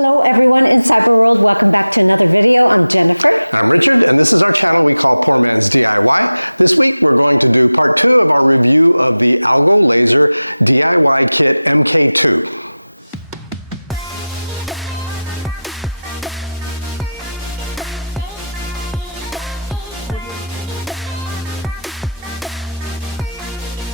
Hello everyone in cyber world, welcome back to another video. I'm Jennifer. I'm Richard, and this is our channel we call Poor Man's DIY. This week we're going to do part 2 of our review of the Algolaser DIY Kit MK2.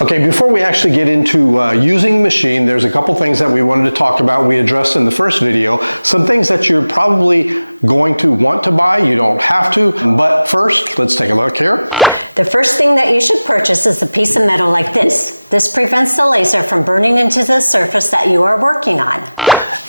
Okay, before we actually get into using the machine, there's a couple things that we wanted to talk about. We addressed in the first video some things that you're probably going to want to buy. You don't have to, but first, let's take a look here. The first thing that you should purchase is a piece of metal like this. This prevents the laser from burning into the surface that you are working on.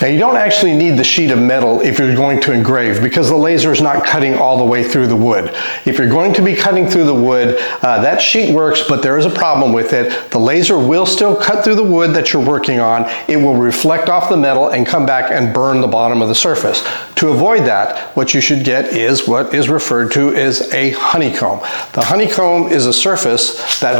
Now, you don't actually need the sheet of metal if you're going to engrave, because the laser is not cutting all the way through the wood. If you're going to be cutting through the wood, that sheet works, but there is a problem with it. The laser will still cut through the wood that you're working on. It will reflect off the metal and come back and burn the bottom of the surface. To avoid that, what you should get is what is referred to as a honeycomb. The honeycomb is a surface that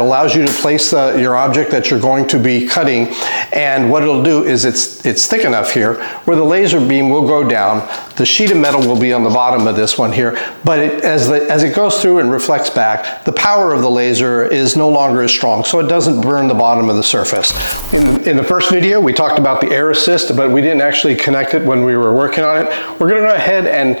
allows you to place your object that you're going to be cutting, and what it'll do is it's thick enough here where the laser beam will go down. The sheet of metal will be on the bottom of this one here, but as it goes through and reflects back, the power of the laser is no longer as strong, so it doesn't burn the bottom of the surface. In the first video, we talked about the Air Assist, but we didn't actually connect it when we were working on it. We're going to go ahead and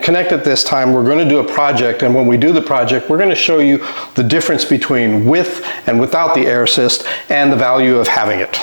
connect it this time. We're going to do a project, and when we do the project, we're going to show you the difference between with and without the Air Assist and the value of having it.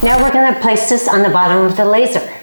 Now we're going to place this on the bottom of the laser.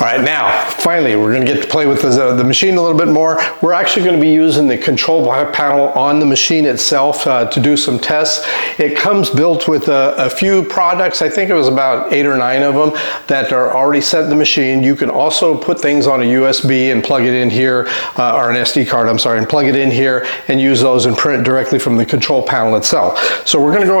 All right, now, finally, we're going to get to play with the machine a little bit more. We're actually going to be using the control panel on the machine itself to do some tests. It comes built with a few products. I think it was about 8 or 9 of them that are already set in the machine. You can also put things on a USB and plug it in here, or an SD card, I'm sorry, and plug it in here and use those and print directly from the control panel itself. So we're going to go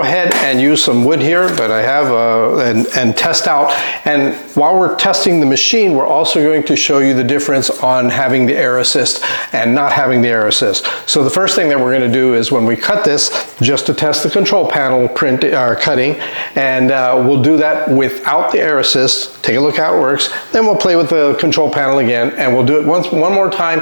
ahead and use some wood here that I have and test out. And while we're testing the machine, we're also going to show you the difference on having the Air Assist and not having the Air Assist. So the first thing that we're going to do is when we cut this, just to test the control panel cutting, and we'll do that without the Air Assist, take a look how it works, then we'll play with the control panel again, and we'll do it one more time,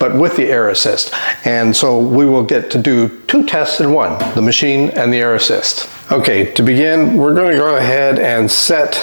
but with the Air Assist. And so we will get to do 2 tests in one, the machine and the Air Assist. Okay, to begin, we're going to go ahead and set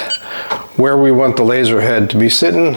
where we want the laser head to be sitting.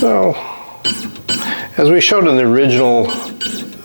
So, as we showed in the original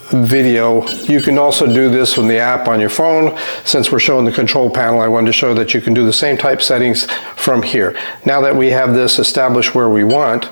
video, you can also do this with the app on your phone. Since we're showing the control panel, I wanted to show that you can do the same type settings from here. Now that we have this established where we want,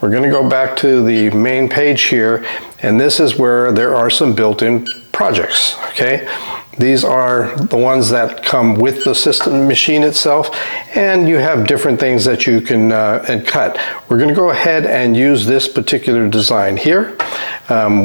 we're going to go back to the main page here, and this is where there are some built-in projects, okay? These are the ones that come with the system machine itself, and you have different things that you can cut. We're going to go ahead and use this particular design here.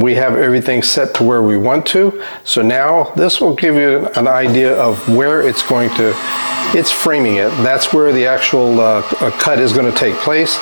We have everything set to where we want to, so now this will give you an idea of where it's framing it. That's where the actual cut is going to take place,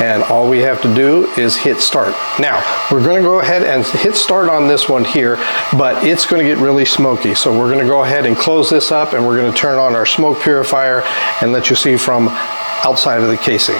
and all we have to do is hit start. Now, we're going to go ahead and hit start on this one here, but it's going to get really smoky, so we're going to go ahead and close this up, and we're going to turn on our smoke purifier and let you see from outside of the casing.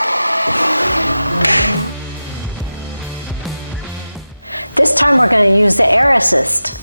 This time we're going to use the Air Assist.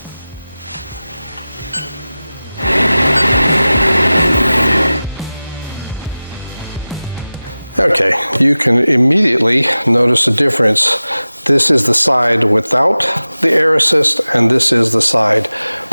Okay, you can immediately notice the difference. This is the side without the Air Assist, and this is the side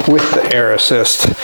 with the Air Assist.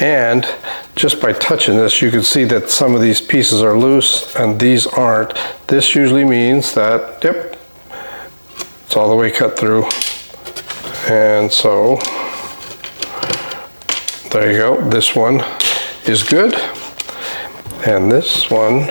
And just by touching this, you can see that some of these pieces are loose and these aren't. This usually means that, yep, it's all the way cut through. And so, there you go. This one is good. And this one,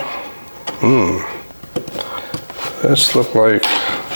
this looked like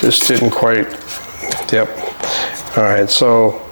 this didn't quite, yep. All right, so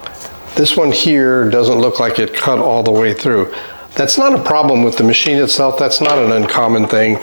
this one here doesn't look like it cut all the way through. That's not a problem with the machine itself. That's not an uncommon thing.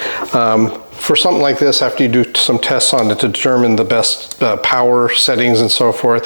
for something like this, after you do some tests on it to determine the best power settings and so forth,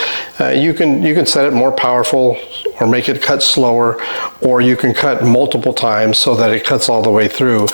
you can set it more powerful or make it cut slower, or you can cut multiple times so that it cuts all the way through.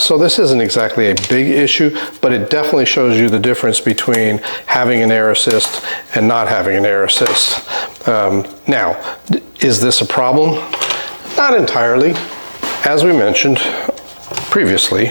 So this isn't exactly a big issue, but it definitely shows you the difference between having an Air Assist and not having an Air Assist. Now, is this a problem? Not entirely. As we mentioned previously,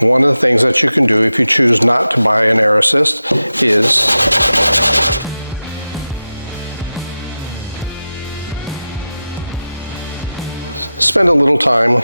one of the things that you can do if you choose not to buy an Air Assist is spend a little time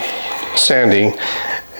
sanding,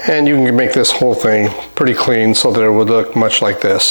and you can make this whole thing pretty clean so that it would look much like this.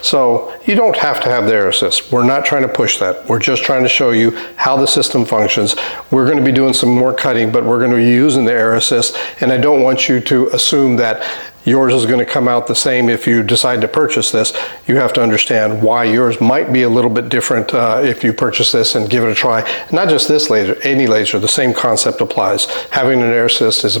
So you don't have to have the Air Assist. We're not trying to push that. We're just trying to show you how the system functions. We're going to be doing some more cutting, but we're going to be using the Air Assist, and I don't want you to assume that yours is going to come out the same if you decide to purchase this. You have to understand why yours might be a little bit different if you purchase this and give it a try. Not just this laser, any laser, the same concept applies. Having an Air Assist is a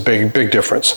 big difference.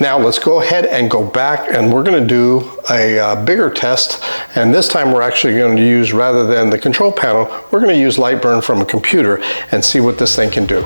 Now let's go ahead and go back, and we're going to do a bigger test, and this time we're actually going to use, rather than the control panel, we're going to use light burn from a computer and see what this thing can do.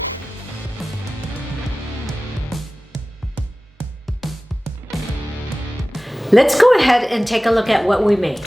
Let's go ahead and take a look at what we made.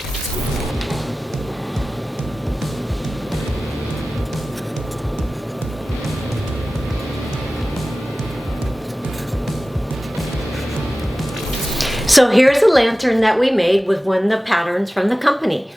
So here's a lantern that we made with one of the patterns from the company.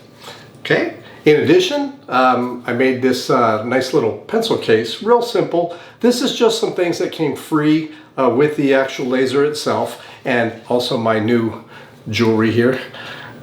Okay. In addition, I made this nice little pencil case, real simple. This is just some things that came free with the actual laser itself, and also my new jewelry here.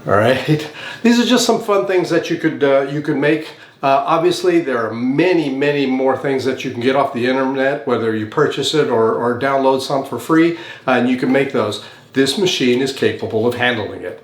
All right. These are just some fun things that you could make. Obviously, there are many more things that you can get off the internet, whether you purchase it or download some for free, and you can make those. This machine is capable of handling it.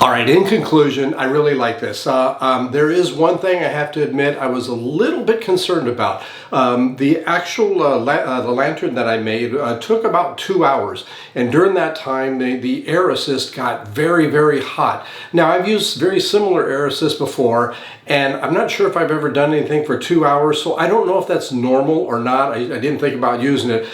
All right, in conclusion, I really like this. There is one thing I have to admit I was a little bit concerned about. The actual the lantern that I made took about 2 hours, and during that time the Air Assist got very hot. Now, I've used very similar Air Assist before, and I'm not sure if I've ever done anything for 2 hours, so I don't know if that's normal or not. I didn't think about using it,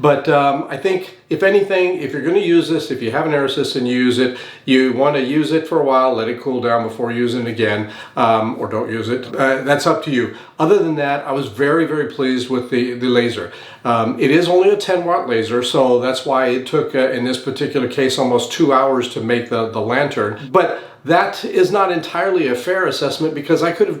but I think if anything, if you're going to use this, if you have an Air Assist and you use it, you want to use it for a while, let it cool down before using it again, or don't use it. That's up to you. Other than that, I was very pleased with the laser. It is only a 10-watt laser, so that's why it took, in this particular case, almost 2 hours to make the lantern. But that is not entirely a fair assessment, because I could have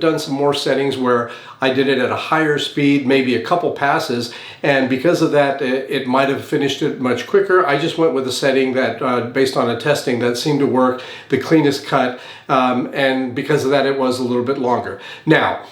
done some more settings where I did it at a higher speed, maybe a couple passes, and because of that, it might have finished it much quicker. I just went with a setting that, based on a testing, that seemed to work the cleanest cut, and because of that, it was a little bit longer. Now,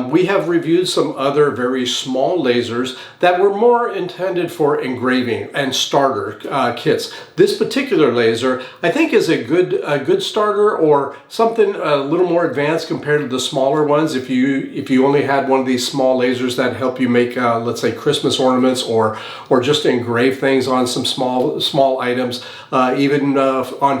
we have reviewed some other very small lasers that were more intended for engraving and starter kits. This particular laser, I think, is a good starter, or something a little more advanced compared to the smaller ones. If you only had one of these small lasers that help you make, let's say, Christmas ornaments, or just engrave things on some small items, even on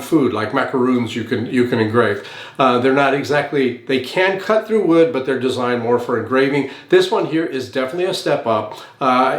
food like macaroons, you can engrave. They're not exactly, they can cut through wood, but they're designed more for engraving. This one here is definitely a step up.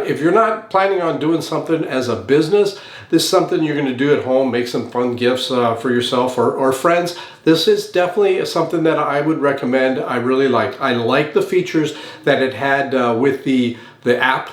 If you're not planning on doing something as a business, this is something you're going to do at home, make some fun gifts for yourself or friends. This is definitely something that I would recommend. I really liked. I like the features that it had with the app,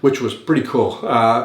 which was pretty cool.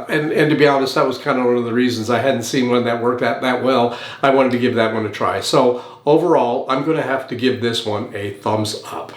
And to be honest, that was kind of one of the reasons I hadn't seen one that worked that well. I wanted to give that one a try. So overall, I'm going to have to give this one a thumbs up.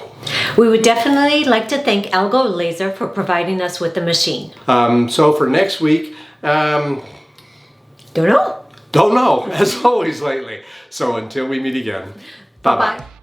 We would definitely like to thank Algolaser for providing us with the machine. So for next week, Don't know, as always lately. So until we meet again, bye-bye.